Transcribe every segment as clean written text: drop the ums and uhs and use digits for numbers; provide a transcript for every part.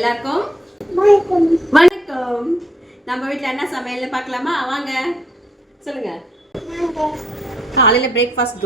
எல்லாருக்கும் வணக்கம். நம்ம வீட்டில் என்ன சமையல்னு பார்க்கலாமா? வாங்க சொல்லுங்க. காலையில் பிரேக்ஃபாஸ்ட்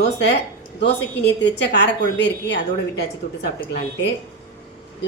தோசைக்கு நேற்று வச்ச காரக்குழம்பே இருக்குது, அதோட விட்டாச்சு தொட்டு சாப்பிட்டுக்கலான்ட்டு.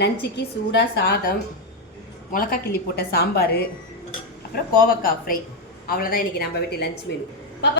லஞ்சுக்கு சூடாக சாதம், மிளகா கிள்ளி போட்ட சாம்பார், அப்புறம் கோவக்காய் ஃப்ரை. அவ்வளோதான் இன்றைக்கி நம்ம வீட்டு லஞ்ச் மெனு.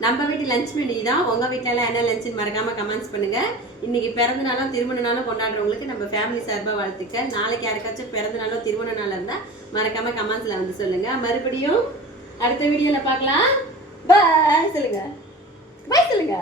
நம்ம வீட்டு லஞ்ச் மெனு தான். உங்கள் வீட்டிலலாம் என்ன லஞ்சுன்னு மறக்காமல் கமெண்ட்ஸ் பண்ணுங்கள். இன்றைக்கி பிறந்த நாளும் திருமண நாளும் கொண்டாடுறவங்களுக்கு நம்ம ஃபேமிலி சார்பாக வாழ்த்துக்கள். நாளைக்கு யாருக்காச்சும் பிறந்த நாளோ திருமண நாள் இருந்தால் மறக்காமல் கமெண்ட்ஸில் வந்து சொல்லுங்கள். மறுபடியும் அடுத்த வீடியோவில் பார்க்கலாம். பாய் சொல்லுங்க. பாய் சொல்லுங்க.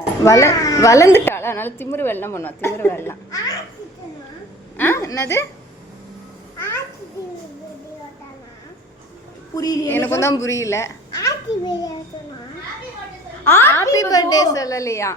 வளர்ந்துட்டாள், அதனால திமிரு வெள்ளம் பண்ணுவா. திமிரு வெள்ளம் என்னது புரியல, எனக்கும் தான் புரியல. ஹாப்பி பர்த்டே சொல்லலையா?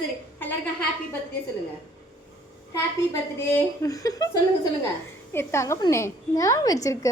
சரி, எல்லாருக்கும் ஹாப்பி பர்த்டே சொல்லுங்க. ஹாப்பி பர்த்டே சொல்லுங்க சொல்லுங்க. தங்க பண்ணே நான் வச்சிருக்க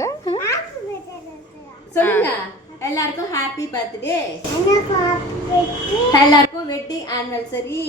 சொல்லுங்க. எல்லாருக்கும் ஹாப்பி பர்த்டே. எல்லாருக்கும் வெட்டிங் ஆனிவர்சரி.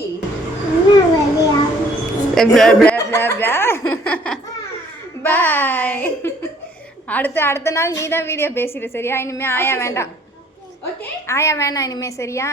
பாய். அடுத்த நாள் நீ தான் வீடியோ பேசிடு சரியா? இனிமே ஆயா வேண்டாம். ஆயா வேணாம் இனிமே சரியா?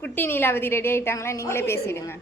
குட்டி நீலாவதி ரெடி ஆயிட்டாங்களா? நீங்களே பேசிடுங்க.